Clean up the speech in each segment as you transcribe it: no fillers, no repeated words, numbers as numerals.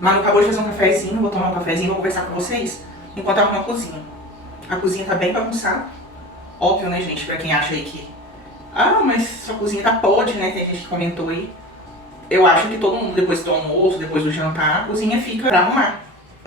Manu acabou de fazer um cafezinho, vou tomar um cafezinho e vou conversar com vocês enquanto eu arrumo a cozinha. A cozinha tá bem bagunçada. Óbvio, né, gente? Pra quem acha aí que... Ah, mas sua cozinha tá podre, né? Tem gente que comentou aí. Eu acho que todo mundo, depois do almoço, depois do jantar, a cozinha fica pra arrumar.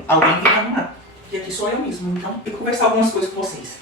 Alguém tem que arrumar. E aqui sou eu mesmo, então eu vou conversar algumas coisas com vocês.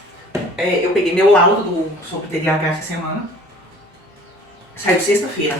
Eu peguei meu laudo sobre TDAH essa semana. Saiu sexta-feira.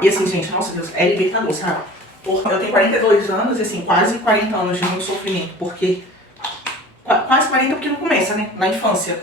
E assim, gente, nossa Deus, é libertador, sabe? Porque eu tenho 42 anos e assim, quase 40 anos de muito sofrimento. Porque... Quase 40 porque não começa, né? Na infância.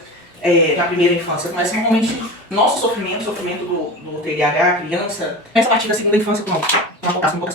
Na primeira infância. Começa normalmente nosso sofrimento, o sofrimento do TDAH, criança. Começa a partir da segunda infância,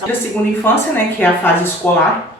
da segunda infância, né? Que é a fase escolar.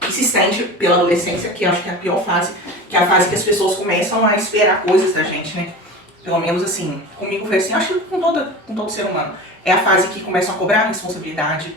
Que se estende pela adolescência, que eu acho que é a pior fase, que é a fase que as pessoas começam a esperar coisas da gente, né? Pelo menos assim, comigo foi assim, acho que com todo ser humano. É a fase que começam a cobrar responsabilidade,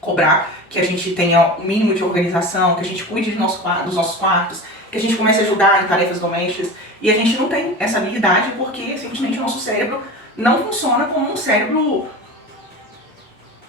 cobrar que a gente tenha o mínimo de organização, que a gente cuide dos nossos quartos, que a gente comece a ajudar em tarefas domésticas. E a gente não tem essa habilidade porque simplesmente o nosso cérebro não funciona como um cérebro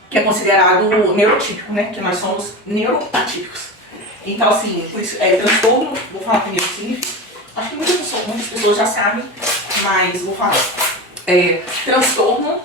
que é considerado neurotípico, né? Que nós somos neuroatípicos. Então, assim, por isso, transtorno, vou falar primeiro o que significa. Acho que muitas pessoas já sabem, mas vou falar. Transtorno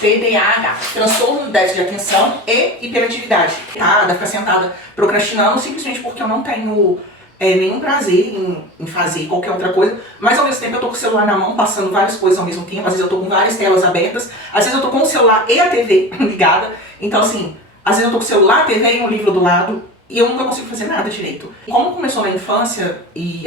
TDAH, transtorno de déficit de atenção e hiperatividade. Ficar sentada procrastinando simplesmente porque eu não tenho nenhum prazer em fazer qualquer outra coisa, mas ao mesmo tempo eu tô com o celular na mão, passando várias coisas ao mesmo tempo, às vezes eu tô com várias telas abertas, às vezes eu tô com o celular e a TV ligada, então assim, às vezes eu tô com o celular, a TV e um livro do lado, e eu nunca consigo fazer nada direito. Como começou na infância e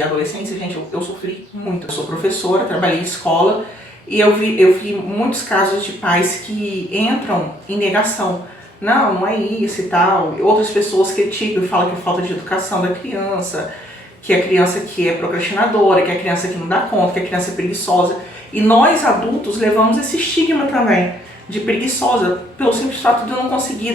adolescência, gente, eu sofri muito. Eu sou professora, trabalhei em escola, e eu vi muitos casos de pais que entram em negação. Não é isso e tal. Outras pessoas criticam e falam que é falta de educação da criança, que é a criança que é procrastinadora, que é a criança que não dá conta, que é a criança preguiçosa. E nós, adultos, levamos esse estigma também de preguiçosa, pelo simples fato de eu não conseguir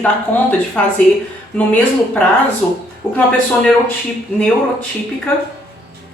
dar conta de fazer no mesmo prazo o que uma pessoa neurotípica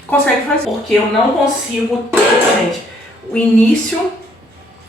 consegue fazer. Porque eu não consigo ter, gente, o início,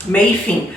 meio e fim.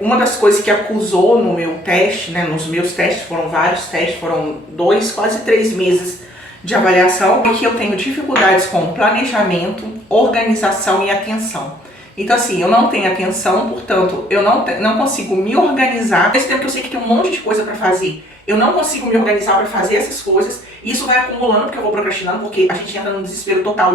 Uma das coisas que acusou no meu teste, né, nos meus testes, foram vários testes, foram 2, quase 3 meses de avaliação, é que eu tenho dificuldades com planejamento, organização e atenção. Então assim, eu não tenho atenção, portanto, eu não consigo me organizar. Ao mesmo tempo que eu sei que tem um monte de coisa para fazer, eu não consigo me organizar para fazer essas coisas, e isso vai acumulando porque eu vou procrastinando, porque a gente entra num desespero total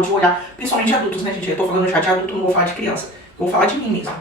de olhar, principalmente adultos, né, gente? Eu tô falando já de adulto, não vou falar de criança, eu vou falar de mim mesmo.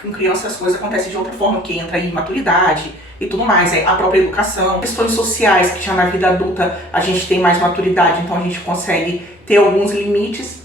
Com criança as coisas acontecem de outra forma, que entra aí maturidade e tudo mais, a própria educação, questões sociais, que já na vida adulta a gente tem mais maturidade, então a gente consegue ter alguns limites.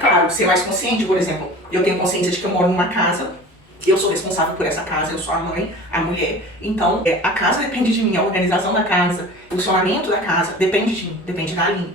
Claro, ser mais consciente, por exemplo, eu tenho consciência de que eu moro numa casa, eu sou responsável por essa casa, eu sou a mãe, a mulher, então a casa depende de mim, a organização da casa, o funcionamento da casa depende de mim, depende da Aline.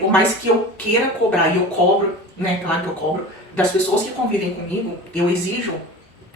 Por mais que eu queira cobrar, e eu cobro, né, claro que eu cobro, das pessoas que convivem comigo, eu exijo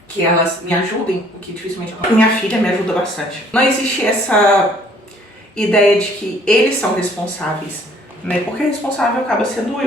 que elas me ajudem, o que dificilmente acontece. Minha filha me ajuda bastante. Não existe essa ideia de que eles são responsáveis, né? Porque responsável acaba sendo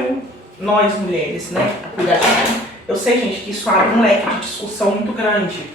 nós mulheres, né? A cuidar de mim. Eu sei, gente, que isso abre um leque de discussão muito grande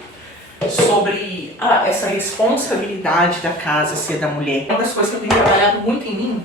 sobre essa responsabilidade da casa ser da mulher. Uma das coisas que eu tenho trabalhado muito em mim,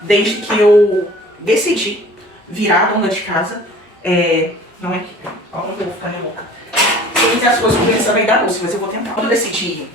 desde que eu decidi virar dona de casa, não é que... Olha, eu vou ficar minha boca. Tem as coisas que eu pensava aí dar doce, mas eu vou tentar. Quando eu decidi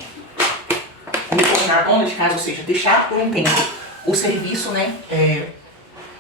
me tornar dona de casa, ou seja, deixar por um tempo o serviço, né,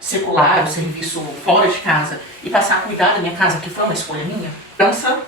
secular, o serviço fora de casa, e passar a cuidar da minha casa, que foi uma escolha minha, a dança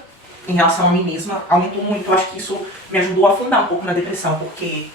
em relação a mim mesma aumentou muito. Eu acho que isso me ajudou a afundar um pouco na depressão, porque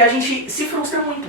a gente se frustra muito.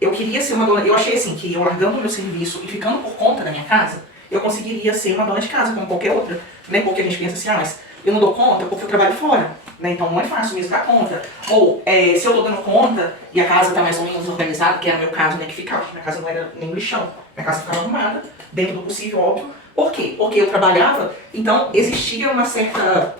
Eu queria ser uma dona... Eu achei assim, que eu largando o meu serviço e ficando por conta da minha casa, eu conseguiria ser uma dona de casa, como qualquer outra, né? Porque a gente pensa assim, mas eu não dou conta porque eu trabalho fora, né? Então não é fácil mesmo dar conta. Ou, se eu tô dando conta e a casa tá mais ou menos organizada, que era o meu caso, né? Que ficava, minha casa não era nem lixão, minha casa ficava arrumada, dentro do possível, óbvio. Por quê? Porque eu trabalhava, então existia uma certa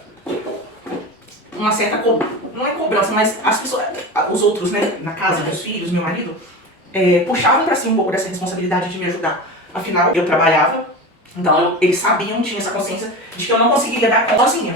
não é cobrança, mas as pessoas, os outros, né, na casa, meus filhos, meu marido, puxavam pra si um pouco dessa responsabilidade de me ajudar. Afinal, eu trabalhava, Então eles sabiam, tinham essa consciência de que eu não conseguiria dar conta sozinha.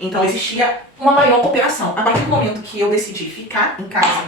Então existia uma maior cooperação. A partir do momento que eu decidi ficar em casa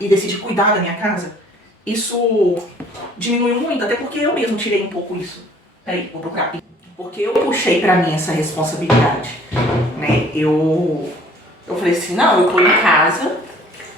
e decidi cuidar da minha casa, isso diminuiu muito, até porque eu mesmo tirei um pouco isso. Peraí, vou procurar. Porque eu puxei pra mim essa responsabilidade, né? Eu falei assim, não, eu tô em casa,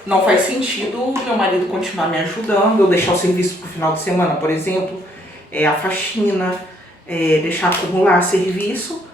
não faz sentido meu marido continuar me ajudando, eu deixar o serviço pro final de semana, por exemplo, a faxina, deixar acumular serviço,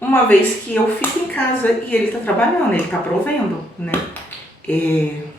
uma vez que eu fico em casa e ele tá trabalhando, ele tá provendo, né?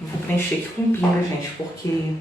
Vou preencher aqui com pinga, gente, porque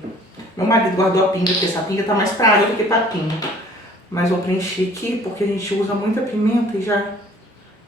meu marido guardou a pinga, porque essa pinga tá mais pra água do que pra pinga. Mas vou preencher aqui porque a gente usa muita pimenta e já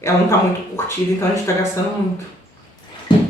ela não tá muito curtida, então a gente tá gastando muito.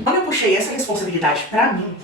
Quando eu puxei essa responsabilidade pra mim,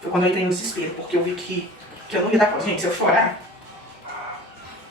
foi quando eu entrei no desespero, porque eu vi que eu não ia dar conta. Gente, se eu chorar,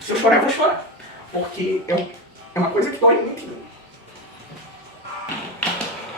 eu vou chorar. Porque é uma coisa que dói muito em mim.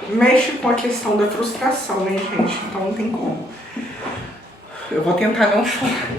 Mexe com a questão da frustração, né, gente? Então não tem como. Eu vou tentar não chorar.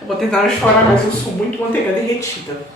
Eu vou tentar não chorar, mas eu sou muito manteiga derretida.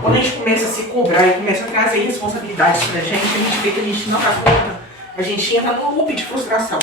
Quando a gente começa a se cobrar e começa a trazer responsabilidades pra gente, a gente vê que a gente não dá conta. A gente entra num loop de frustração.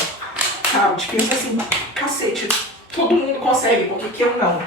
Sabe? A gente pensa assim, cacete, todo mundo consegue, por que eu não?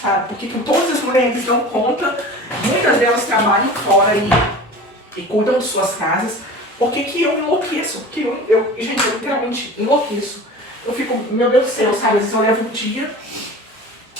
Sabe? Porque todas as mulheres dão conta, muitas delas trabalham fora e cuidam de suas casas. Por que eu enlouqueço? Porque gente, eu literalmente enlouqueço. Eu fico, meu Deus do céu, sabe? Às vezes eu levo um dia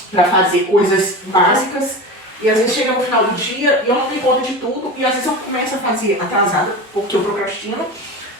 pra fazer coisas básicas e às vezes chega no final do dia e eu não dei conta de tudo e às vezes eu começo a fazer atrasada porque eu procrastino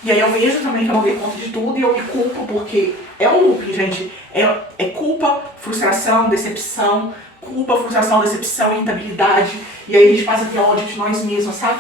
e aí eu vejo também que eu não dei conta de tudo e eu me culpo porque é um loop, gente. É culpa, frustração, decepção, irritabilidade e aí a gente passa a ter ódio de nós mesmos, sabe?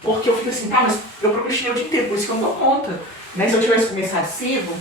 Porque eu fico assim, tá, mas eu procrastinei o dia inteiro, por isso que eu não dou conta. Né? Se eu tivesse começado cedo,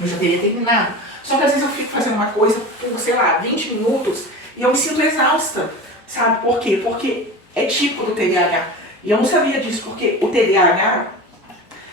eu já teria terminado. Só que às vezes eu fico fazendo uma coisa por, sei lá, 20 minutos e eu me sinto exausta, sabe? Por quê? Porque é típico do TDAH. E eu não sabia disso, porque o TDAH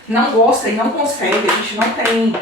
não gosta e não consegue, a gente não tem,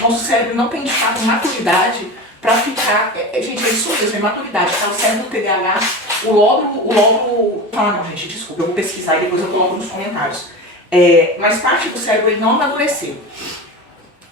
nosso cérebro não tem de fato maturidade pra ficar, gente, é isso mesmo, é maturidade, tá? O cérebro do TDAH, o lóbulo, não, gente, desculpa, eu vou pesquisar e depois eu coloco nos comentários. Mas parte do cérebro ele não amadureceu.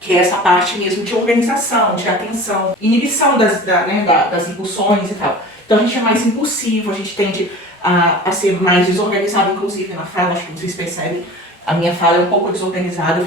Que é essa parte mesmo de organização, de atenção, inibição das impulsões e tal. Então a gente é mais impulsivo, a gente tende a ser mais desorganizado, inclusive na fala, acho que vocês percebem, a minha fala é um pouco desorganizada, eu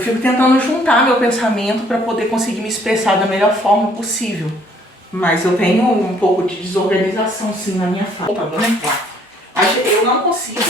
fico tentando juntar meu pensamento para poder conseguir me expressar da melhor forma possível. Mas eu tenho um pouco de desorganização sim na minha fala. Opa, vamos lá. Eu não consigo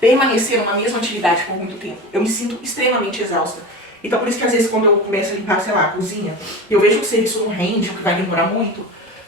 permanecer numa mesma atividade por muito tempo. Eu me sinto extremamente exausta. Então por isso que às vezes quando eu começo a limpar, sei lá, a cozinha, eu vejo que o serviço não rende, o que vai demorar muito,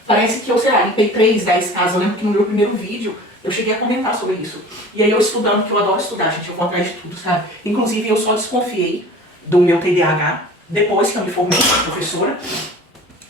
parece que eu, sei lá, limpei 3, 10 casas. Eu lembro que no meu primeiro vídeo eu cheguei a comentar sobre isso. E aí eu estudando, porque eu adoro estudar, gente, eu vou atrás de tudo, sabe? Inclusive eu só desconfiei do meu TDAH depois que eu me formei como professora.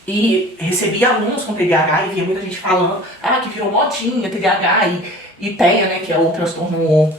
E recebi alunos com TDAH e via muita gente falando, que virou modinha, TDAH e TEA, né, que é o transtorno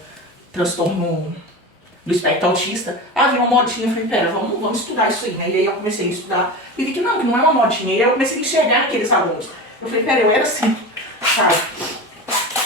do espectro autista. Virou uma modinha, eu falei, pera, vamos estudar isso aí, né? E aí eu comecei a estudar e vi que não é uma modinha. E aí eu comecei a enxergar naqueles alunos. Eu falei, pera, eu era assim, sabe?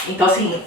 Então assim,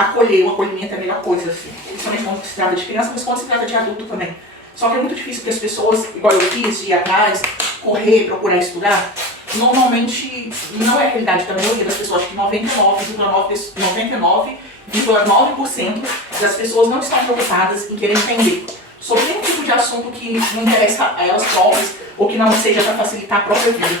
o acolhimento é a melhor coisa, assim. Principalmente quando se trata de criança, mas quando se trata de adulto também. Só que é muito difícil porque as pessoas, igual eu fiz, ir atrás, correr, procurar estudar, normalmente não é a realidade da maioria das pessoas. Acho que 99,9% das pessoas não estão preocupadas em querer entender sobre nenhum tipo de assunto que não interessa a elas próprias ou que não seja para facilitar a própria vida.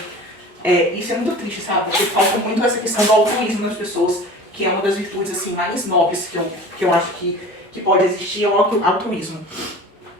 Isso é muito triste, sabe? Porque falta muito essa questão do altruísmo nas pessoas, que é uma das virtudes assim, mais nobres que eu acho que pode existir, é o altruísmo.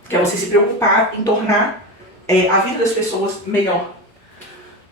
Que é você se preocupar em tornar a vida das pessoas melhor.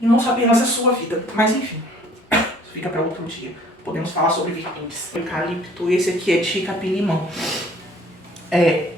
E não só apenas a sua vida. Mas enfim, isso fica para outro dia. Podemos falar sobre virtudes. Eucalipto, esse aqui é de capim-limão.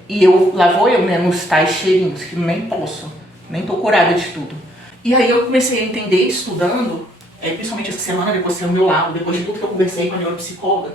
E lá vou eu, né, nos tais cheirinhos, que nem posso. Nem tô curada de tudo. E aí eu comecei a entender, estudando, principalmente essa semana, depois de ser ao meu lado, depois de tudo que eu conversei com a neuropsicóloga,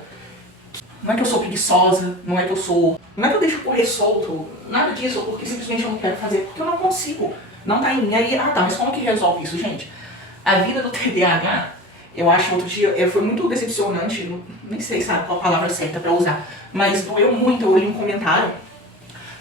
não é que eu sou preguiçosa, não é que eu deixo correr solto, nada disso, porque simplesmente eu não quero fazer, porque eu não consigo, não tá em mim. Aí, mas como que resolve isso, gente? A vida do TDAH Eu acho outro dia, foi muito decepcionante, nem sei, sabe, qual a palavra certa pra usar, mas doeu muito. Eu li um comentário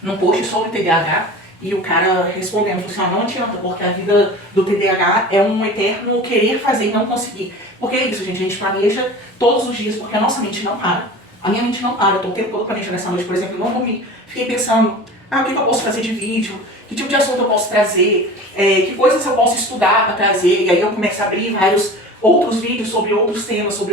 num post sobre TDAH e o cara respondendo, falou assim, não adianta, porque a vida do TDAH é um eterno querer fazer e não conseguir. Porque é isso, gente, a gente planeja todos os dias, porque a nossa mente não para. A minha mente não para, eu tô o tempo todo planejando essa noite, por exemplo, eu não dormi. Fiquei pensando, o que eu posso fazer de vídeo, que tipo de assunto eu posso trazer, que coisas eu posso estudar para trazer, e aí eu começo a abrir vários outros vídeos sobre outros temas, sobre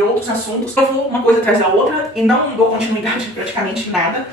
outros assuntos. Eu vou uma coisa atrás da outra e não dou continuidade praticamente em nada.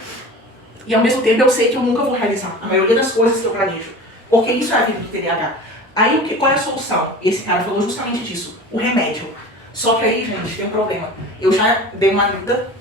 E ao mesmo tempo eu sei que eu nunca vou realizar a maioria das coisas que eu planejo. Porque isso é a vida do TDAH. Aí qual é a solução? Esse cara falou justamente disso, o remédio. Só que aí, gente, tem um problema. Eu já dei uma lida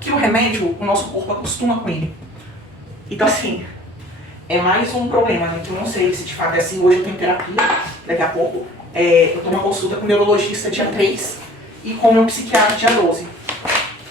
que o remédio, o nosso corpo acostuma com ele. Então assim, é mais um problema, né? Que eu não sei se de fato é assim. Hoje eu tenho terapia, daqui a pouco. Eu tenho uma consulta com o neurologista dia 3 e com o meu psiquiatra dia 12.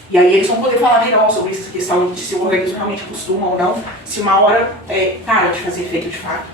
E aí eles vão poder falar melhor sobre essa questão de se o organismo realmente acostuma ou não, se uma hora para de fazer efeito de fato.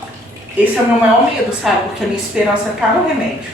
Esse é o meu maior medo, sabe? Porque a minha esperança tá no remédio.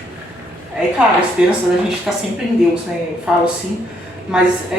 É claro, a esperança da gente tá sempre em Deus, né? Eu falo assim, mas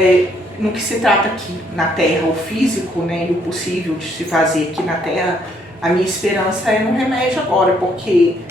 no que se trata aqui na Terra, o físico, né, e o possível de se fazer aqui na Terra, a minha esperança é no remédio agora, porque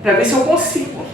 para ver se eu consigo.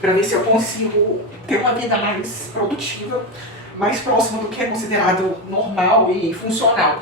Para ver se eu consigo ter uma vida mais produtiva, mais próxima do que é considerado normal e funcional.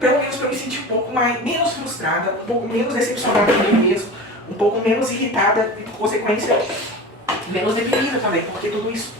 Pelo menos para me sentir um pouco menos frustrada, um pouco menos decepcionada comigo mesmo, um pouco menos irritada e, por consequência, menos deprimida também, porque tudo isso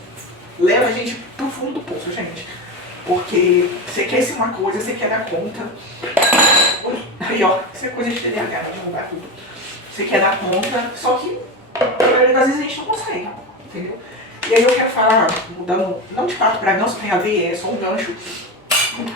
leva a gente pro fundo do poço, gente. Porque você quer ser uma coisa, você quer dar conta. Aí, ó, isso é coisa de TDAH, né, de mudar tudo. Você quer dar conta, só que a maioria das vezes a gente não consegue, entendeu? E aí eu quero falar, mudando, não de fato pra não, só tem a ver, é só um gancho,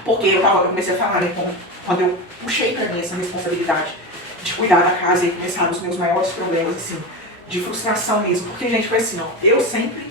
porque eu comecei a falar, né, quando eu puxei pra mim essa responsabilidade de cuidar da casa e começaram os meus maiores problemas, assim, de frustração mesmo. Porque, gente, foi assim, ó, eu sempre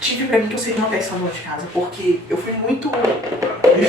tive pra mim que eu seria uma péssima dona de casa, porque eu fui muito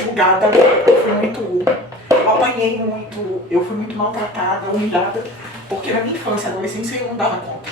julgada, eu apanhei muito, eu fui muito maltratada, humilhada, porque na minha infância, adolescência, eu não dava conta.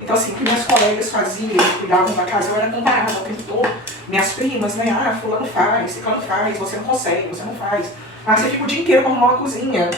Então assim, o que minhas colegas faziam, eles cuidavam da casa, eu era comparada o tempo todo. Minhas primas, né, fulano faz, ciclano faz, você não consegue, você não faz. Você fica o dia inteiro pra arrumar uma cozinha.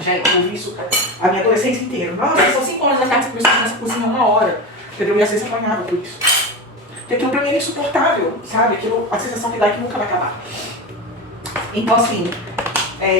Gente, eu vi isso a minha adolescência inteira. Nossa, são 5 horas da tarde que eu começo nessa cozinha 1 hora. Entendeu? E às vezes eu apanhava por isso. Porque aquilo pra mim era insuportável, sabe? Aquilo, a sensação que dá é que nunca vai acabar. Então assim,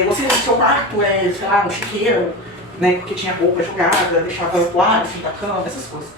você no seu quarto sei lá, um chiqueiro, né, porque tinha roupa jogada, deixava toalha assim da cama, essas coisas.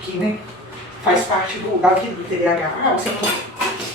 Que, né, faz parte da vida do TDAH. Você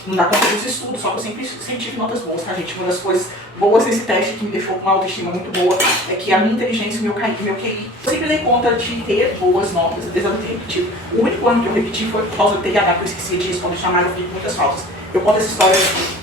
não dá conta dos estudos, só que eu sempre tive notas boas, tá, gente? Uma das coisas boas desse teste que me deixou com uma autoestima muito boa é que a minha inteligência e o meu QI, eu sempre dei conta de ter boas notas, apesar de eu ter repetido. O único ano que eu repeti foi por causa do TDAH, que eu esqueci disso, quando chamaram eu fiz muitas faltas. Eu conto essa história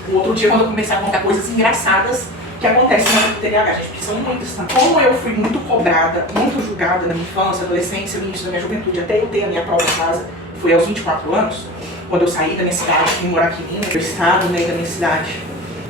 o outro dia quando eu comecei a contar coisas engraçadas que acontecem na vida do TDAH, gente, porque são muitas, tá? Como eu fui muito cobrada, muito julgada na minha infância, adolescência, no início da minha juventude, até eu ter a minha própria casa, foi aos 24 anos, quando eu saí da minha cidade, vim morar aqui em Minas, do estado, né, da minha cidade,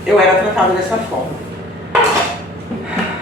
eu era tratada dessa forma.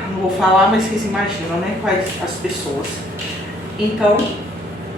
Não vou falar, mas vocês imaginam, né, quais as pessoas. Então,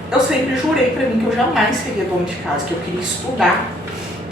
eu sempre jurei pra mim que eu jamais seria dona de casa, que eu queria estudar,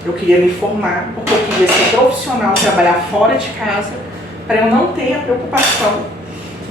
eu queria me formar, porque eu queria ser profissional, trabalhar fora de casa, para eu não ter a preocupação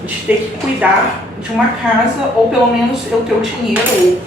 de ter que cuidar de uma casa, ou pelo menos eu ter o dinheiro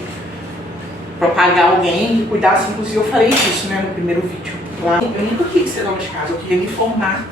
para pagar alguém que cuidasse. Inclusive eu falei disso, né, no primeiro vídeo. Lá, eu nunca quis ser dona de casa, eu queria me formar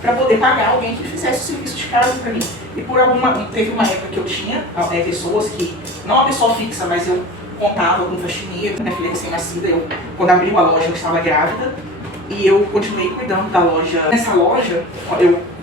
para poder pagar alguém que fizesse o serviço de casa para mim. E teve uma época que eu tinha pessoas que, não uma pessoa fixa, mas eu contava com faxineiro, minha filha recém-nascida, quando abriu a loja eu estava grávida e eu continuei cuidando da loja. Nessa loja,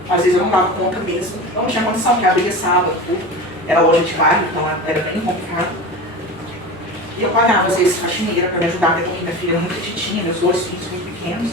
às vezes eu não dava conta mesmo, não tinha condição, porque abria sábado, tudo. Era loja de bairro, então era bem complicado. E eu pagava às vezes faxineira para me ajudar, porque minha filha era muito petitinha, meus 2 filhos muito pequenos,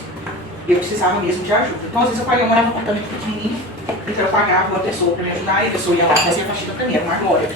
e eu precisava mesmo de ajuda. Então às vezes eu morava num apartamento pequenininho, então eu pagava uma pessoa para me ajudar e a pessoa ia lá fazer a faxina para mim, era uma glória.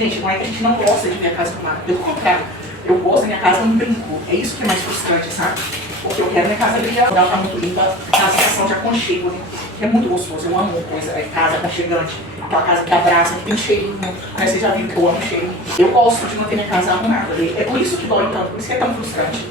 Gente, não é que a gente não gosta de ver a casa arrumada, pelo contrário, eu gosto da minha casa num brinco. É isso que é mais frustrante, sabe? Porque eu quero minha casa brilhante, ela tá muito limpa, a sensação de aconchego, né? É muito gostoso, eu amo coisa, casa aconchegante, aquela casa que abraça, que tem cheirinho, né? Vocês já viram que eu amo cheirinho. Eu gosto de manter minha casa arrumada, é por isso que dói tanto, por isso que é tão frustrante.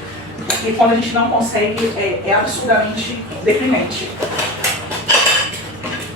Porque quando a gente não consegue, é absurdamente deprimente.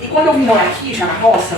E quando eu vim morar aqui, já na roça,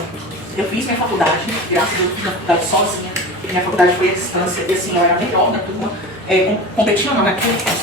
eu fiz minha faculdade, graças a Deus eu fiz minha faculdade sozinha, porque minha faculdade foi à distância, e assim, eu era a melhor na turma, competindo não, né?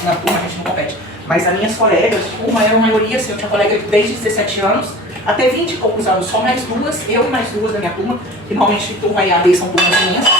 Na turma a gente não compete, mas as minhas colegas de turma eram a maioria, assim, eu tinha colega desde 17 anos até 20 e poucos anos, só mais duas, eu e mais duas da minha turma, que normalmente turma EAD são turmas imensas,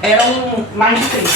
eram mais de 30.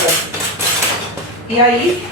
E aí,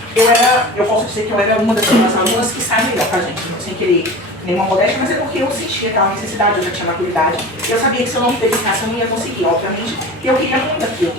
eu posso dizer que eu era uma das alunas que sai melhor com a gente, sem querer nenhuma modéstia, mas é porque eu sentia aquela necessidade, eu já tinha maturidade. Eu sabia que se eu não me dedicasse, eu não ia conseguir, obviamente, e eu queria muito aquilo.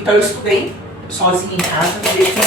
Então eu estudei sozinha em casa, desde que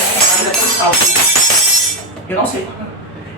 eu não sei.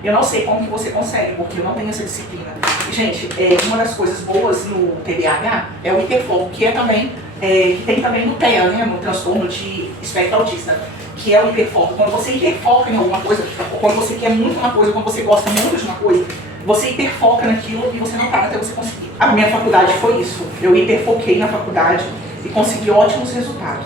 Eu não sei como que você consegue, porque eu não tenho essa disciplina. E, gente, uma das coisas boas no TDAH é o hiperfoco, que é também, que tem também no TEA, né, no transtorno de espectro autista, que é o hiperfoco. Quando você hiperfoca em alguma coisa, ou quando você quer muito uma coisa, quando você gosta muito de uma coisa, você hiperfoca naquilo e você não para até você conseguir. A minha faculdade foi isso. Eu hiperfoquei na faculdade e consegui ótimos resultados,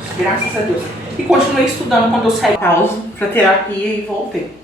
graças a Deus. E continuei estudando quando eu saí da pausa para terapia e voltei.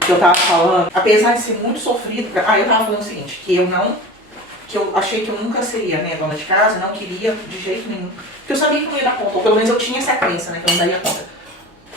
Que eu tava falando, apesar de ser muito sofrido, eu tava falando o seguinte, que eu achei que eu nunca seria, né, dona de casa, não queria de jeito nenhum. Porque eu sabia que eu não ia dar conta, ou pelo menos eu tinha essa crença, né, que eu não daria conta.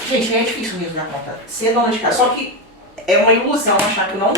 Gente, é difícil mesmo dar conta, ser dona de casa. Só que é uma ilusão achar que eu não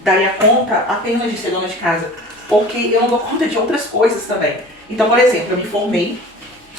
daria conta apenas de ser dona de casa, porque eu não dou conta de outras coisas também. Então, por exemplo, eu me formei,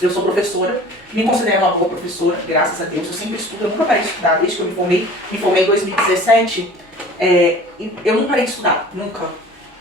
eu sou professora, me considero uma boa professora, graças a Deus, eu sempre estudo, eu nunca parei de estudar, desde que eu me formei em 2017, e eu não parei de estudar, nunca.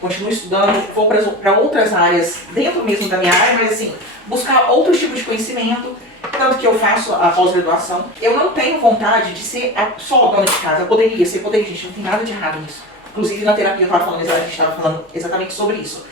Continuo estudando, vou para outras áreas, dentro mesmo da minha área, mas assim, buscar outros tipos de conhecimento, tanto que eu faço a pós-graduação. Eu não tenho vontade de ser só dona de casa, poderia, gente, não tem nada de errado nisso. Inclusive na terapia a gente estava falando exatamente sobre isso.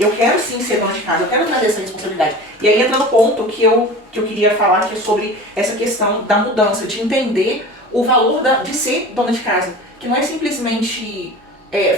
Eu quero sim ser dona de casa, eu quero trazer essa responsabilidade. E aí entra no ponto que eu queria falar, que é sobre essa questão da mudança, de entender o valor de ser dona de casa, que não é simplesmente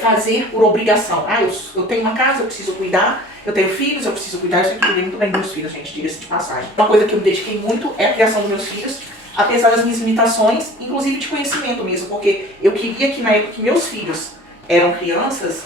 fazer por obrigação. Eu tenho uma casa, eu preciso cuidar, eu tenho filhos, eu preciso cuidar, eu sempre cuidei muito bem dos meus filhos, gente, diga-se de passagem. Uma coisa que eu me dediquei muito é a criação dos meus filhos, apesar das minhas limitações, inclusive de conhecimento mesmo, porque eu queria que na época que meus filhos eram crianças,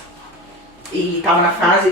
e estava na fase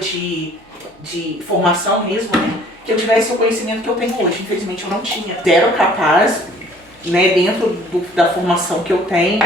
de formação mesmo, né, que eu tivesse o conhecimento que eu tenho hoje. Infelizmente eu não tinha. Zero capaz, né, dentro da formação que eu tenho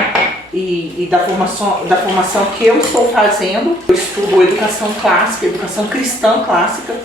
e da formação que eu estou fazendo. Eu estudo educação clássica, educação cristã clássica.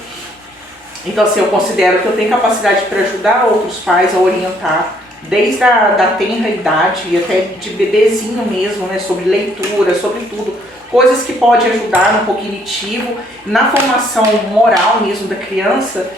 Então assim, eu considero que eu tenho capacidade para ajudar outros pais a orientar, desde a tenra idade e até de bebezinho mesmo, né, sobre leitura, sobre tudo. Coisas que podem ajudar no cognitivo, na formação moral mesmo da criança,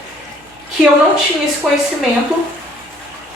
que eu não tinha esse conhecimento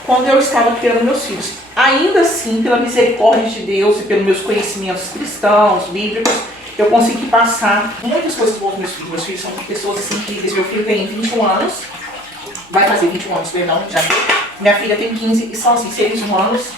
quando eu estava criando meus filhos. Ainda assim, pela misericórdia de Deus e pelos meus conhecimentos cristãos, bíblicos, eu consegui passar muitas coisas para os meus filhos. Meus filhos são pessoas assim incríveis. Meu filho tem 21 anos, vai fazer 21 anos, perdão, já. Minha filha tem 15 e são assim, seres humanos.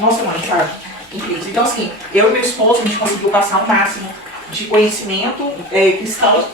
Nossa mãe, sabe? Incríveis. Então assim, eu e meu esposo, a gente conseguiu passar o máximo de conhecimento cristão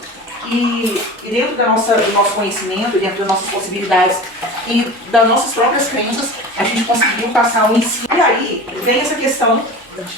e dentro do nosso conhecimento, dentro das nossas possibilidades e das nossas próprias crenças, a gente conseguiu passar o ensino. E aí vem essa questão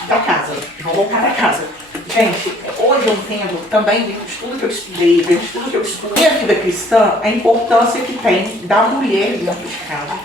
da casa. Vamos voltar para casa. Gente, hoje eu entendo também, dentro de tudo que eu estudei, dentro de tudo que eu estudo, minha vida cristã, a importância que tem da mulher dentro de casa.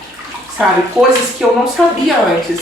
Sabe? Coisas que eu não sabia antes.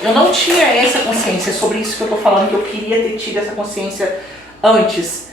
Eu não tinha essa consciência sobre isso que eu tô falando, que eu queria ter tido essa consciência antes.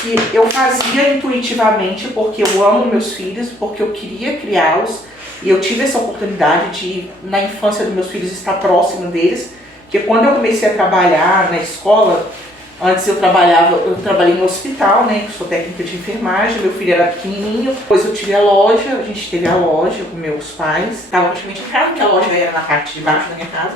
Que eu fazia intuitivamente porque eu amo meus filhos, porque eu queria criá-los. E eu tive essa oportunidade de, na infância dos meus filhos, estar próximo deles. Porque quando eu comecei a trabalhar na escola, antes eu trabalhei no hospital, né? Sou técnica de enfermagem, meu filho era pequenininho. Depois eu tive a loja, a gente teve a loja com meus pais. Estava praticamente em casa, porque a loja era na parte de baixo da minha casa.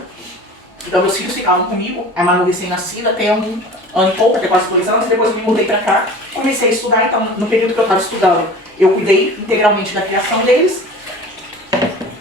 Então meus filhos ficavam comigo, a Manu recém-nascida, até um ano e pouco, até quase 2 anos. Depois eu me mudei pra cá, comecei a estudar. Então no período que eu estava estudando, eu cuidei integralmente da criação deles.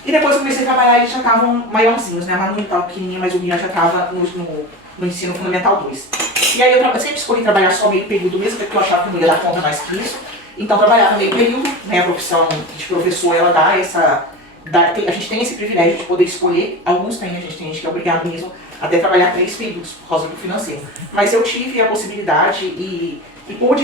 E depois eu comecei a trabalhar e eles já estavam maiorzinhos, né? A Manu estava pequenininha, mas o Guilherme já estava no ensino fundamental 2. E aí eu sempre escolhi trabalhar só meio período mesmo, porque eu achava que não ia dar conta mais que isso. Então eu trabalhava meio período, né? A profissão de professor, ela dá essa... a gente tem esse privilégio de poder escolher, alguns têm, a gente tem gente que é obrigado mesmo até trabalhar 3 períodos por causa do financeiro. Mas eu tive a possibilidade e pude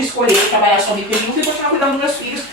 escolher trabalhar só meio período e continuar cuidando dos meus filhos.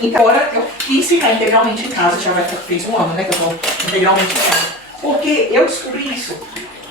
Então agora eu quis ficar integralmente em casa, já fez um ano, né, que eu estou integralmente em casa. Porque eu descobri isso,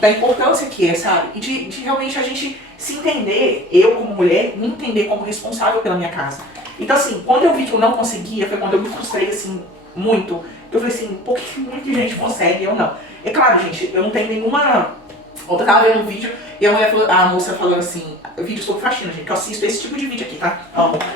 da importância que é, sabe? E de realmente a gente se entender, eu como mulher, me entender como responsável pela minha casa. Então assim, quando eu vi que eu não conseguia, foi quando eu me frustrei assim, muito. Eu falei assim, por que muita gente consegue e eu não? É claro, gente, eu não tenho nenhuma... Ontem eu tava vendo um vídeo e a moça falando assim, vídeo sobre faxina, gente, que eu assisto esse tipo de vídeo aqui, tá?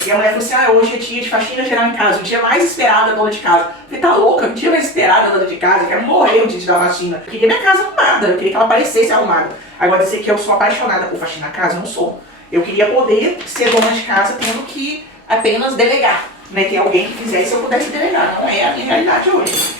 E a mulher falou assim, hoje é dia de faxina geral em casa, o dia mais esperado da dona de casa. Eu falei, tá louca? O dia mais esperado da dona de casa? Eu quero morrer o dia da faxina. Eu queria minha casa arrumada, eu queria que ela parecesse arrumada. Agora, dizer que eu sou apaixonada por faxinar a casa, eu não sou. Eu queria poder ser dona de casa tendo que apenas delegar, né? Ter alguém que fizesse eu pudesse delegar, não é a minha realidade hoje.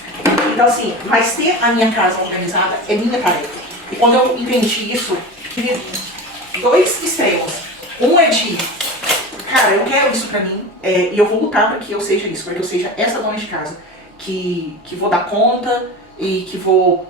Então assim, mas ter a minha casa organizada é minha tarefa. E quando eu entendi isso, tive 2 extremos. Um é de, cara, eu quero isso pra mim, e eu vou lutar para que eu seja isso, para que eu seja essa dona de casa, que vou dar conta e que vou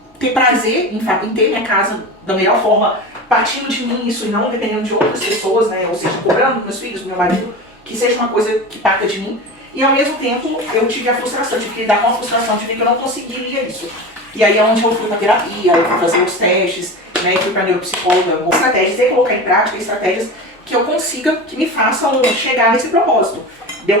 ter prazer em ter minha casa da melhor forma, partindo de mim isso e não dependendo de outras pessoas, né? Ou seja, cobrando meus filhos, meu marido, que seja uma coisa que parta de mim. E ao mesmo tempo eu tive a frustração, tive que lidar com a frustração de ver que eu não conseguiria isso. E aí é onde eu fui pra terapia, eu fui fazer os testes, né, fui pra neuropsicóloga, com estratégias, e colocar em prática estratégias que eu consiga, que me façam chegar nesse propósito. De eu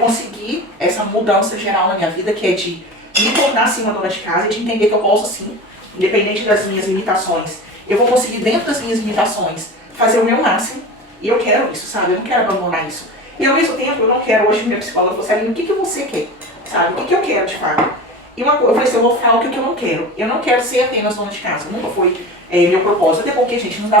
conseguir essa mudança geral na minha vida, que é de me tornar assim uma dona de casa e de entender que eu posso sim, independente das minhas limitações, eu vou conseguir dentro das minhas limitações fazer o meu máximo. E eu quero isso, sabe? Eu não quero abandonar isso. E ao mesmo tempo eu não quero, hoje minha psicóloga falou assim, o que você quer? Sabe? O que eu quero de fato? E eu falei assim, eu vou falar o que eu não quero. Eu não quero ser apenas dona de casa. Nunca foi meu propósito. Até porque, gente, não dá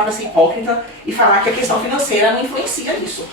pra ser hipócrita e falar que a questão financeira não influencia nisso.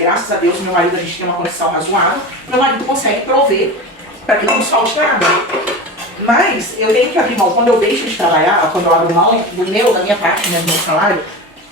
Graças a Deus, meu marido, a gente tem uma condição razoável. Meu marido consegue prover para que não nos falte nada. Mas eu tenho que abrir mão. Quando eu deixo de trabalhar, quando eu abro mão da minha parte, né, do meu salário,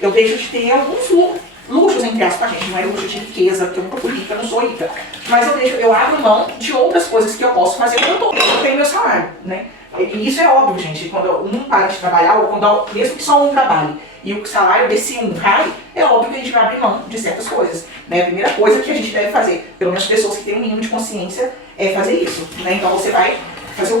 eu deixo de ter alguns luxos, entre aspas, gente. Não é luxo de riqueza, porque eu nunca fui rica, eu não sou rica. Mas eu abro mão de outras coisas que eu posso fazer quando eu tenho meu salário, né? E isso é óbvio, gente. Quando um para de trabalhar, ou quando mesmo que só um trabalhe, e o salário desse um cai, é óbvio que a gente vai abrir mão de certas coisas, né? A primeira coisa que a gente deve fazer, pelo menos pessoas que têm um mínimo de consciência, é fazer isso, né? Então você vai fazer o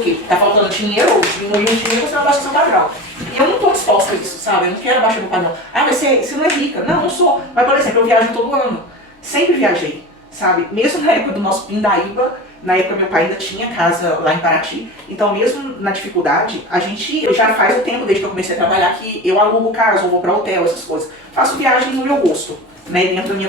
quê? Tá faltando dinheiro, ou diminuir o dinheiro, você vai baixar seu padrão. E eu não tô disposta a isso, sabe? Eu não quero baixar meu padrão. Mas você não é rica. Não, não sou. Mas, por exemplo, eu viajo todo ano. Sempre viajei, sabe? Mesmo na época do nosso Pindaíba, na época meu pai ainda tinha casa lá em Paraty. Então, mesmo na dificuldade, a gente já faz o tempo desde que eu comecei a trabalhar que eu alugo casa, ou vou pra hotel, essas coisas. Faço viagem no meu gosto, né? Dentro da minha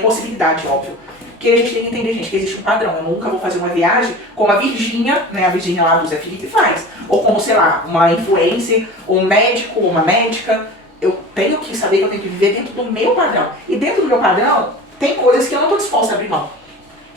possibilidade, óbvio. Porque a gente tem que entender, gente, que existe um padrão. Eu nunca vou fazer uma viagem como a Virgínia, né, a Virgínia lá do Zé Felipe faz. Ou como, sei lá, uma influencer, ou um médico, ou uma médica. Eu tenho que saber que eu tenho que viver dentro do meu padrão. E dentro do meu padrão, tem coisas que eu não estou disposta a abrir mão.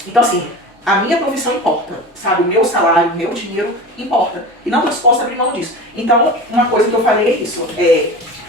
Então, assim, a minha profissão importa, sabe? O meu salário, o meu dinheiro importa. E não estou disposta a abrir mão disso. Então, uma coisa que eu falei é isso.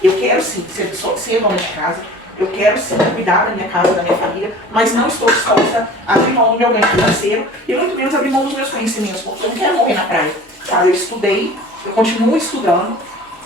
Eu quero sim ser dona de casa. Eu quero sim cuidar da minha casa, da minha família, mas não estou disposta a abrir mão do meu ganho financeiro e muito menos abrir mão dos meus conhecimentos, porque eu não quero morrer na praia, sabe? Eu estudei, eu continuo estudando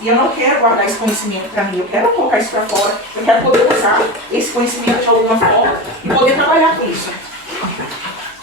e eu não quero guardar esse conhecimento para mim, eu quero colocar isso para fora, eu quero poder usar esse conhecimento de alguma forma e poder trabalhar com isso.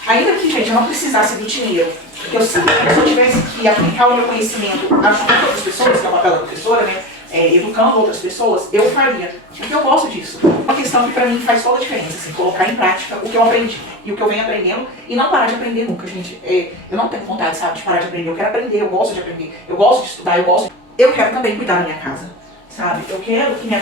Ainda que, gente, eu não precisasse do dinheiro, porque eu sempre, se eu tivesse que aplicar o meu conhecimento ajudando outras pessoas, que é o papel da professora, né? Educando outras pessoas, eu faria. Porque eu gosto disso. Uma questão que pra mim faz toda a diferença, assim, colocar em prática o que eu aprendi e o que eu venho aprendendo e não parar de aprender nunca, gente. Eu não tenho vontade, sabe, de parar de aprender. Eu quero aprender, eu gosto de aprender, eu gosto de estudar, eu quero também cuidar da minha casa, sabe? Eu quero que minha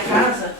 casa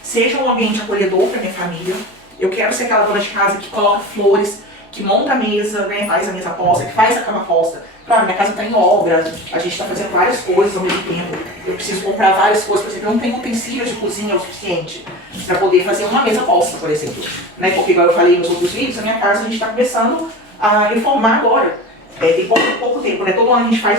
seja um ambiente acolhedor pra minha família. Eu quero ser aquela dona de casa que coloca flores, que monta a mesa, né, faz a mesa posta, que faz a cama posta. Claro, minha casa está em obra, a gente está fazendo várias coisas ao mesmo tempo. Eu preciso comprar várias coisas, por exemplo, eu não tenho utensílios de cozinha o suficiente para poder fazer uma mesa posta, por exemplo. Né? Porque, igual eu falei nos outros vídeos, a minha casa a gente está começando a reformar agora. Tem pouco tempo, né? Todo ano a gente faz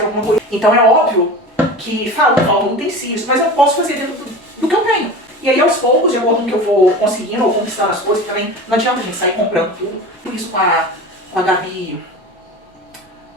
alguma coisa. Então é óbvio que faltam utensílios, mas eu posso fazer dentro do que eu tenho. E aí aos poucos, de acordo com o que eu vou conseguindo ou conquistando as coisas, também não adianta a gente sair comprando tudo. Isso com a Gabi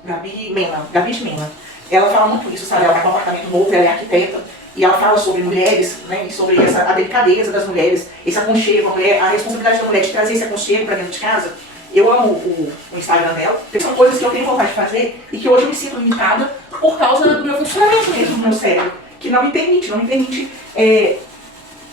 de Mena. Ela fala muito isso, sabe? Ela vai para um apartamento novo, ela é arquiteta, e ela fala sobre mulheres, né? E sobre a delicadeza das mulheres, esse aconchego, a responsabilidade da mulher de trazer esse aconchego para dentro de casa. Eu amo o Instagram dela. São coisas que eu tenho vontade de fazer e que hoje eu me sinto limitada por causa do meu funcionamento mesmo do meu cérebro, que não me permite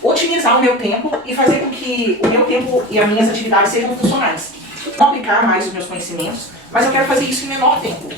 otimizar o meu tempo e fazer com que o meu tempo e as minhas atividades sejam funcionais. Não aplicar mais os meus conhecimentos, mas eu quero fazer isso em menor tempo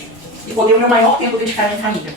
e poder o meu maior tempo dedicar à minha família.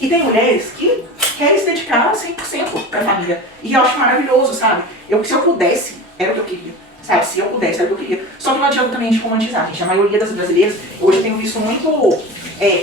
E tem mulheres que querem se dedicar 100% para a família. E eu acho maravilhoso, sabe? Se eu pudesse, era o que eu queria. Sabe? Se eu pudesse, era o que eu queria. Só que não adianta também a gente romantizar, gente. A maioria das brasileiras, hoje eu tenho visto muito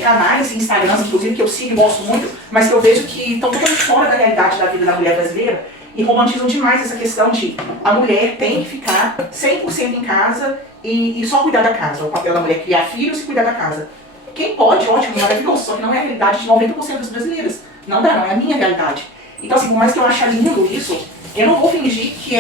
canais e Instagrams, inclusive, que eu sigo e gosto muito, mas que eu vejo que estão totalmente fora da realidade da vida da mulher brasileira e romantizam demais essa questão de a mulher tem que ficar 100% em casa e só cuidar da casa. O papel da mulher é criar filhos e cuidar da casa. Quem pode, ótimo, maravilhoso, só que não é a realidade de 90% das brasileiras. Não dá, não é a minha realidade. Então, assim, por mais que eu ache lindo isso, eu não vou fingir que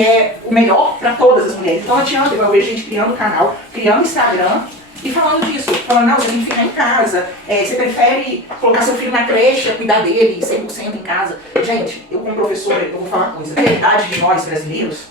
é o melhor para todas as mulheres. Então, não adianta, eu vejo gente criando canal, criando Instagram e falando disso. Falando, não, você tem que ficar em casa, você prefere colocar seu filho na creche, cuidar dele 100% em casa. Gente, eu como professora, eu vou falar uma coisa. A realidade de nós brasileiros,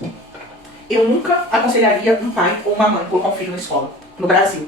eu nunca aconselharia um pai ou uma mãe colocar um filho na escola, no Brasil.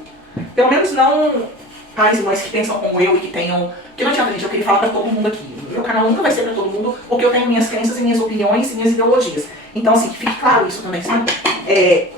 Pelo menos não pais e mães que pensam como eu e que tenham... Porque não adianta, gente, eu queria falar pra todo mundo aqui. Meu canal nunca vai ser pra todo mundo, porque eu tenho minhas crenças e minhas opiniões e minhas ideologias. Então, assim, que fique claro isso também, sabe?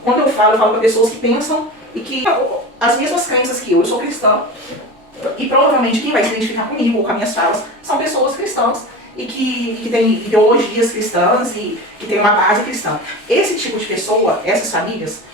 Quando eu falo pra pessoas que pensam e que as mesmas crenças que eu sou cristã, e provavelmente quem vai se identificar comigo ou com as minhas falas são pessoas cristãs e que têm ideologias cristãs e que têm uma base cristã. Esse tipo de pessoa, essas famílias,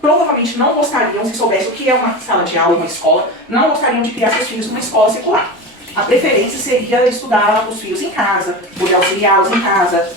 provavelmente não gostariam, se soubessem o que é uma sala de aula, uma escola, não gostariam de criar seus filhos numa escola secular. A preferência seria estudar os filhos em casa, poder auxiliá-los em casa,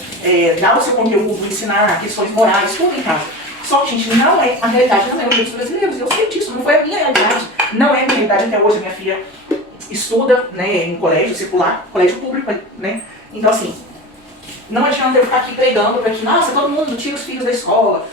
dar o seu conteúdo, ensinar questões morais, tudo em casa. Só que, gente, não é a realidade da maioria dos brasileiros. Eu sei disso, não foi a minha realidade. Não é a minha realidade até hoje. A minha filha estuda, né, em colégio secular, colégio público, né? Então, assim, não adianta eu ficar aqui pregando para que, nossa, todo mundo tira os filhos da escola,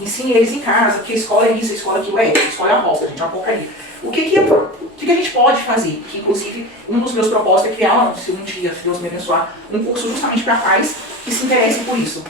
ensine eles em casa, porque a escola é isso, a escola é aquilo, a escola é uma bosta, gente, é uma porcaria. O que a gente pode fazer? Que, inclusive, um dos meus propósitos é criar, se um dia, se Deus me abençoar, um curso justamente para pais que se interessem por isso.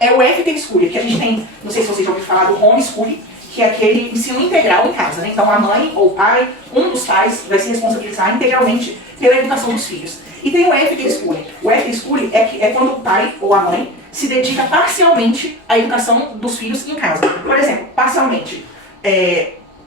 É o FT School, que a gente tem, não sei se vocês já ouviram falar do Homeschooling, que é aquele ensino integral em casa, né? Então a mãe ou o pai, um dos pais, vai se responsabilizar integralmente pela educação dos filhos. E tem o FT School. O FT School é quando o pai ou a mãe se dedica parcialmente à educação dos filhos em casa. Por exemplo, parcialmente,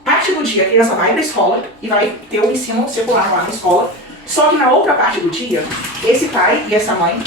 parte do dia a criança vai para a escola e vai ter o ensino secular lá na escola, só que na outra parte do dia, esse pai e essa mãe,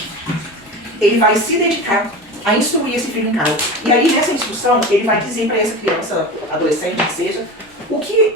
ele vai se dedicar a instruir esse filho em casa. E aí, nessa instrução, ele vai dizer para essa criança, adolescente, que seja, o que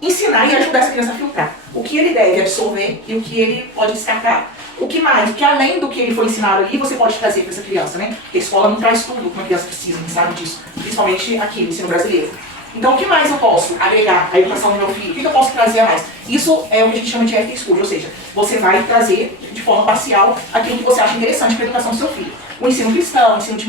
ensinar e ajudar essa criança a filtrar. O que ele deve absorver e o que ele pode descartar. O que mais? O que além do que ele foi ensinado ali, você pode trazer para essa criança, né? Porque a escola não traz tudo que uma criança precisa, a gente sabe disso. Principalmente aqui no ensino brasileiro. Então, o que mais eu posso agregar à educação do meu filho? O que eu posso trazer a mais? Isso é o que a gente chama de FT School, ou seja, você vai trazer de forma parcial aquilo que você acha interessante para a educação do seu filho. O ensino cristão, o ensino de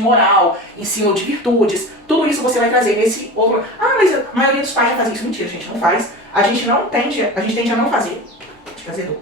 moral, ensino de virtudes, tudo isso você vai trazer nesse outro... Ah, mas a maioria dos pais já faz isso. Mentira, a gente não faz. A gente tende a não fazer. Deixa eu fazer dor.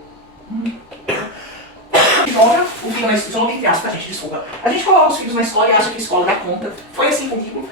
Joga o filho na escola, entre aspas, gente, desculpa. A gente coloca os filhos na escola e acha que a escola dá conta. Foi assim comigo.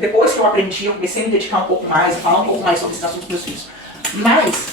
Depois que eu aprendi, eu comecei a me dedicar um pouco mais, a falar um pouco mais sobre esse assunto com meus filhos. Mas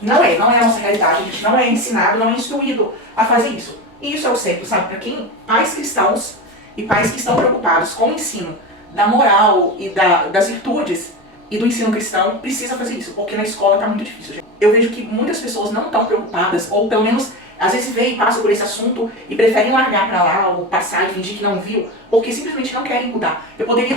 não é a nossa realidade. A gente não é ensinado, não é instruído a fazer isso. E isso é o certo, sabe? Para quem, pais cristãos e pais que estão preocupados com o ensino da moral e das virtudes e do ensino cristão, precisa fazer isso, porque na escola está muito difícil. Gente. Eu vejo que muitas pessoas não estão preocupadas, ou pelo menos às vezes veem e passam por esse assunto e preferem largar para lá, ou passar e fingir que não viu, porque simplesmente não querem mudar. Eu poderia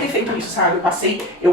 ter feito isso, sabe?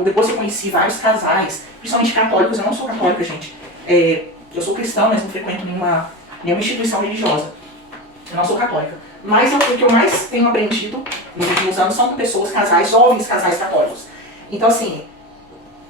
Depois eu conheci vários casais, principalmente católicos. Eu não sou católica, gente. Eu sou cristã, mas não frequento nenhuma instituição religiosa. Eu não sou católica. Mas o que eu mais tenho aprendido nos últimos anos são com pessoas, casais, jovens casais católicos. Então, assim,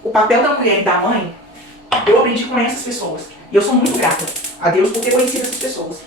o papel da mulher e da mãe, eu aprendi com essas pessoas. E eu sou muito grata a Deus por ter conhecido essas pessoas.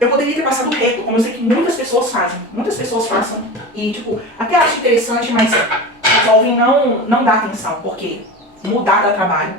Eu poderia ter passado reto, como eu sei que muitas pessoas fazem. Muitas pessoas façam. E, tipo, até acho interessante, mas resolvem não dar atenção. Porque mudar dá trabalho.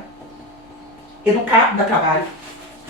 Educar dá trabalho.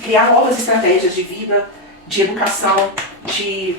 Criar novas estratégias de vida, de educação, de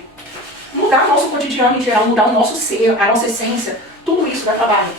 mudar o nosso cotidiano em geral, mudar o nosso ser, a nossa essência. Tudo isso dá trabalho.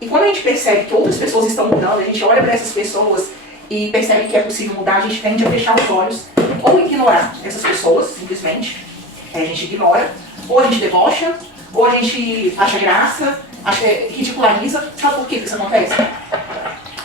E quando a gente percebe que outras pessoas estão mudando, a gente olha para essas pessoas e percebe que é possível mudar, a gente tende a fechar os olhos ou ignorar essas pessoas, simplesmente. A gente ignora, ou a gente debocha, ou a gente acha graça, ridiculariza. Sabe por que isso acontece?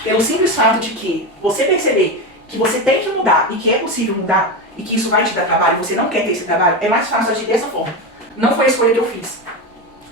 Pelo simples fato de que você perceber que você tem que mudar e que é possível mudar e que isso vai te dar trabalho e você não quer ter esse trabalho, é mais fácil agir dessa forma. Não foi a escolha que eu fiz.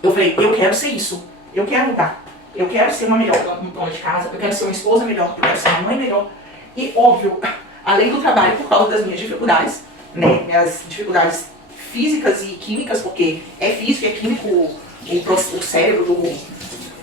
Eu falei, eu quero ser isso, eu quero mudar. Eu quero ser uma melhor dona de casa, eu quero ser uma esposa melhor, eu quero ser uma mãe melhor. E, óbvio, além do trabalho, por causa das minhas dificuldades, né, minhas dificuldades físicas e químicas, porque é físico e é químico o cérebro,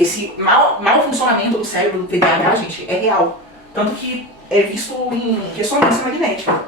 esse mau funcionamento do cérebro do TDAH, gente, é real. Tanto que é visto em ressonância magnética.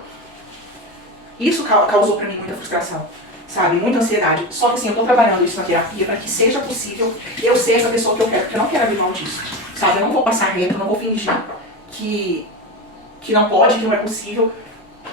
Isso causou pra mim muita frustração, sabe? Muita ansiedade. Só que assim, eu tô trabalhando isso na terapia para que seja possível eu ser essa pessoa que eu quero, porque eu não quero abrir mão disso, sabe? Eu não vou passar reto, eu não vou fingir que não pode, que não é possível,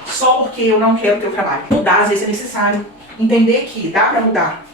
só porque eu não quero ter o trabalho. Mudar, às vezes, é necessário. Entender que dá pra mudar,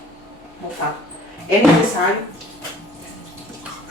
é necessário,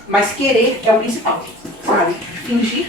mas querer é o principal, sabe? Fingir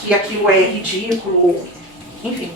que aquilo é ridículo, enfim,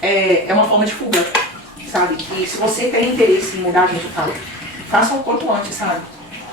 é uma forma de fuga, sabe? E se você tem interesse em mudar, gente, eu falo, faça o quanto antes, sabe?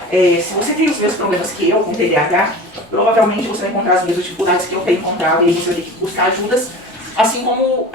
Se você tem os mesmos problemas que eu com TDAH, provavelmente você vai encontrar as mesmas dificuldades que eu tenho encontrado e aí você vai ter que buscar ajudas, assim como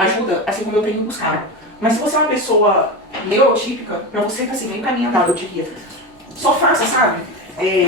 eu tenho buscado. Mas se você é uma pessoa neurotípica, pra você tá assim, meio caminho andado, eu diria. Só faça, sabe?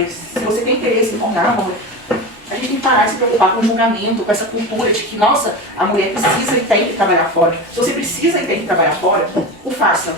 Se você tem interesse em tornar uma mulher, a gente tem que parar de se preocupar com o julgamento, com essa cultura de que, nossa, a mulher precisa e tem que trabalhar fora. Se você precisa e tem que trabalhar fora, o faça.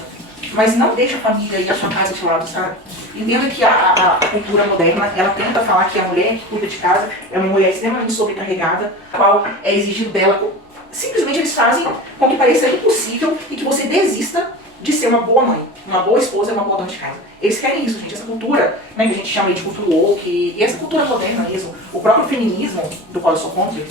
Mas não deixe a família e a sua casa de lado, sabe? Entenda que a cultura moderna, ela tenta falar que a mulher que cuida de casa é uma mulher extremamente sobrecarregada, a qual é exigido dela. Simplesmente eles fazem com que pareça impossível e que você desista de ser uma boa mãe, uma boa esposa e uma boa dona de casa. Eles querem isso, gente. Essa cultura, né, que a gente chama de cultura woke, e essa cultura moderna mesmo, o próprio feminismo, do qual eu sou contra,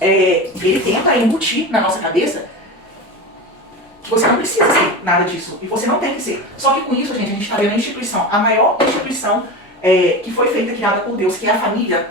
ele tenta embutir na nossa cabeça que você não precisa ser nada disso. E você não tem que ser. Só que com isso, gente, a gente está vendo a instituição, a maior instituição que foi feita, criada por Deus, que é a família,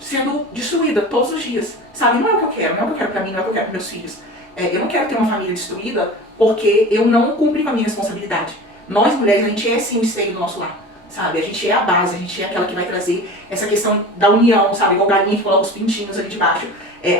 sendo destruída todos os dias. Sabe? Não é o que eu quero, não é o que eu quero pra mim, não é o que eu quero para meus filhos. Eu não quero ter uma família destruída porque eu não cumpri com a minha responsabilidade. Nós, mulheres, a gente é sim o esteio do nosso lar. Sabe? A gente é a base, a gente é aquela que vai trazer essa questão da união, sabe? Igual galinha que coloca os pintinhos ali de baixo.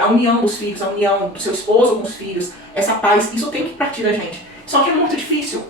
A união dos filhos, a união do seu esposo com os filhos, essa paz, isso tem que partir da gente. Só que é muito difícil.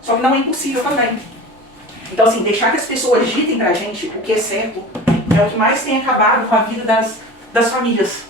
Só que não é impossível também. Então, assim, deixar que as pessoas ditem pra gente o que é certo é o que mais tem acabado com a vida das famílias.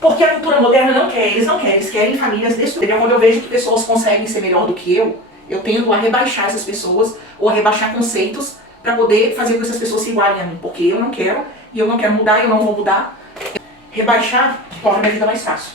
Porque a cultura moderna não quer, eles querem famílias destruídas. Quando eu vejo que pessoas conseguem ser melhor do que eu tendo a rebaixar essas pessoas, ou a rebaixar conceitos, para poder fazer com que essas pessoas se igualem a mim. Porque eu não quero, e eu não quero mudar, e eu não vou mudar. Rebaixar torna a minha vida mais fácil.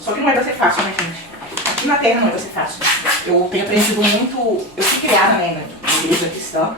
Só que não vai ser fácil, né, gente? Aqui na Terra não vai ser fácil. Eu tenho aprendido muito, eu fui criada, né, na igreja cristã,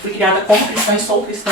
fui criada como cristã e sou cristã,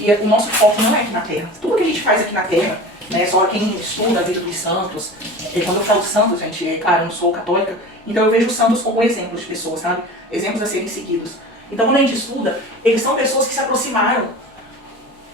e o nosso foco não é aqui na Terra. Tudo que a gente faz aqui na Terra, né, só quem estuda a vida dos santos, e quando eu falo santos, gente, claro, eu não sou católica, então eu vejo os santos como exemplos de pessoas, sabe? Exemplos a serem seguidos. Então quando a gente estuda, eles são pessoas que se aproximaram,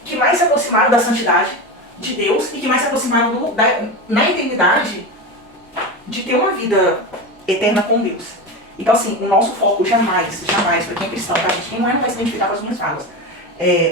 que mais se aproximaram da santidade de Deus e que mais se aproximaram na eternidade de ter uma vida eterna com Deus. Então assim, o nosso foco jamais, para quem é cristão, tá? Quem não é não vai se identificar com as minhas falas.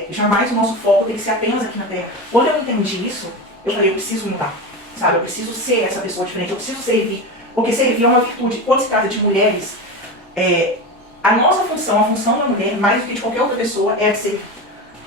Jamais o nosso foco tem que ser apenas aqui na Terra. Quando eu entendi isso, eu falei, eu preciso mudar, sabe? Eu preciso ser essa pessoa diferente, eu preciso servir. Porque servir é uma virtude. Quando se trata de mulheres, a nossa função, a função da mulher, mais do que de qualquer outra pessoa, é a de servir.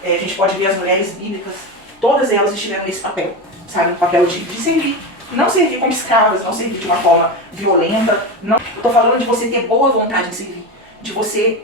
A gente pode ver as mulheres bíblicas, todas elas estiveram nesse papel, sabe? O papel de servir. Não servir como escravas, não servir de uma forma violenta. Não. Eu tô falando de você ter boa vontade de servir. De você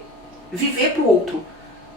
viver pro outro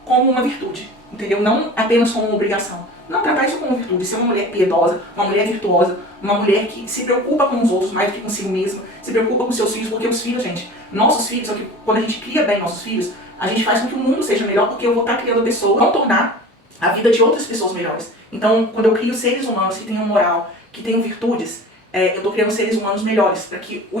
como uma virtude, entendeu? Não apenas como uma obrigação. Não tratar isso como virtude, ser uma mulher piedosa, uma mulher virtuosa, uma mulher que se preocupa com os outros mais do que consigo mesma, se preocupa com seus filhos, porque os filhos, gente, nossos filhos, quando a gente cria bem nossos filhos, a gente faz com que o mundo seja melhor, porque eu vou estar criando pessoas, vão tornar a vida de outras pessoas melhores. Então, quando eu crio seres humanos que tenham moral, que tenham virtudes, eu estou criando seres humanos melhores, para que o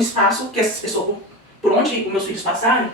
espaço que essas pessoas, por onde os meus filhos passarem,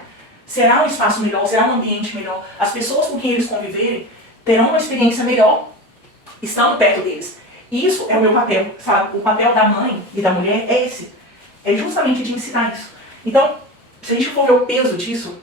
será um espaço melhor, será um ambiente melhor. As pessoas com quem eles conviverem terão uma experiência melhor estando perto deles. E isso é o meu papel, sabe? O papel da mãe e da mulher é esse. É justamente de ensinar isso. Então, se a gente for ver o peso disso,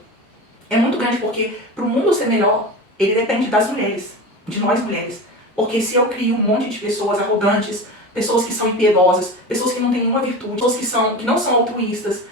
é muito grande, porque para o mundo ser melhor, ele depende das mulheres, de nós mulheres. Porque se eu crio um monte de pessoas arrogantes, pessoas que são impiedosas, pessoas que não têm nenhuma virtude, pessoas que não são altruístas,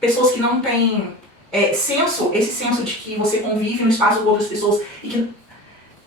pessoas que não têm esse senso de que você convive no espaço com outras pessoas e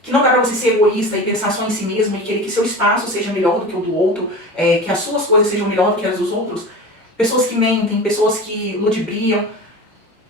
que não dá pra você ser egoísta e pensar só em si mesmo e querer que seu espaço seja melhor do que o do outro, que as suas coisas sejam melhor do que as dos outros. Pessoas que mentem, pessoas que ludibriam,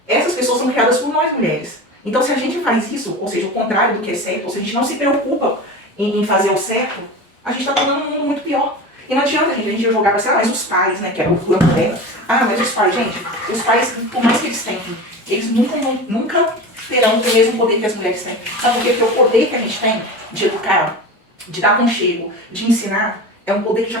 essas pessoas são criadas por nós mulheres. Então se a gente faz isso, ou seja, o contrário do que é certo, ou se a gente não se preocupa em fazer o certo, a gente está tornando um mundo muito pior. E não adianta a gente jogar pra, sei lá, mas os pais, né, que é a cultura moderna. Ah, mas os pais, gente, os pais, por mais que eles tentem, eles nunca terão o mesmo poder que as mulheres têm. Sabe por quê? Porque o poder que a gente tem de educar, de dar aconchego, de ensinar, é um poder que já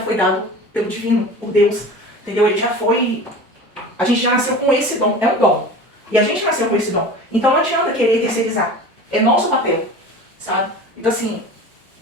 foi dado pelo divino, por Deus. Entendeu? Ele já foi... A gente já nasceu com esse dom, é um dom. E a gente nasceu com esse dom. Então não adianta querer terceirizar. É nosso papel, sabe? Então assim,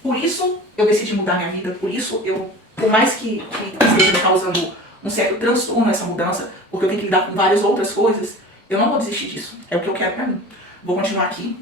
por isso eu decidi mudar minha vida, por isso eu, por mais que esteja me causando um certo transtorno essa mudança, porque eu tenho que lidar com várias outras coisas, eu não vou desistir disso. É o que eu quero pra mim. Vou continuar aqui,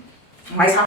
mais rápido.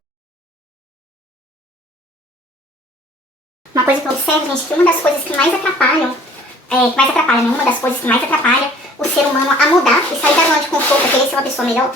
Uma coisa que eu observo, gente, que uma das coisas que mais atrapalha o ser humano a mudar e sair da zona de conforto, a querer ser uma pessoa melhor,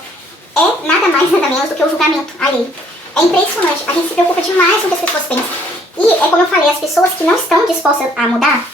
é nada mais, nada menos do que o julgamento alheio. É impressionante, a gente se preocupa demais com o que as pessoas pensam. E é como eu falei, as pessoas que não estão dispostas a mudar,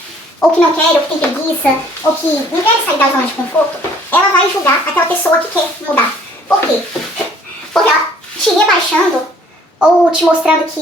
ou que não querem, ou que tem preguiça, ou que não querem sair da zona de conforto, ela vai julgar aquela pessoa que quer mudar. Por quê? Porque ela te rebaixando, ou te mostrando que,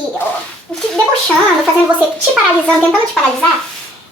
te debochando, fazendo você, te paralisando, tentando te paralisar,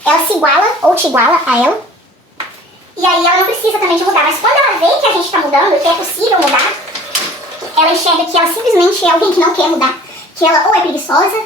ela se iguala, ou te iguala a ela, e aí ela não precisa também de mudar. Mas quando ela vê que a gente está mudando, que é possível mudar, ela enxerga que ela simplesmente é alguém que não quer mudar. Que ela ou é preguiçosa,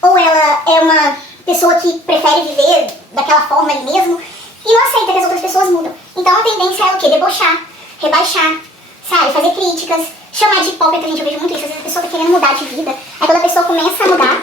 ou ela é uma pessoa que prefere viver daquela forma ali mesmo, e não aceita que as outras pessoas mudam. Então a tendência é o quê? Debochar, rebaixar, sabe? Fazer críticas, chamar de hipócrita. Gente, eu vejo muito isso. Às vezes a pessoa tá querendo mudar de vida, aí quando a pessoa começa a mudar,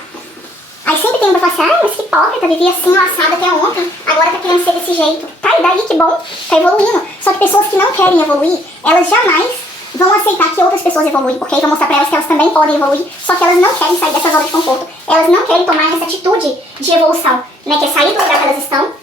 aí sempre tem um pra falar assim, mas que hipócrita, vivia assim, laçada até ontem, agora tá querendo ser desse jeito. Tá, e daí, que bom, tá evoluindo. Só que pessoas que não querem evoluir, elas jamais vão aceitar que outras pessoas evoluem, porque aí vão mostrar pra elas que elas também podem evoluir, só que elas não querem sair dessa zona de conforto. Elas não querem tomar essa atitude de evolução, né, que é sair do lugar que elas estão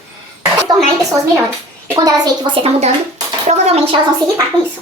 e se tornarem pessoas melhores. E quando elas veem que você tá mudando, provavelmente elas vão se irritar com isso.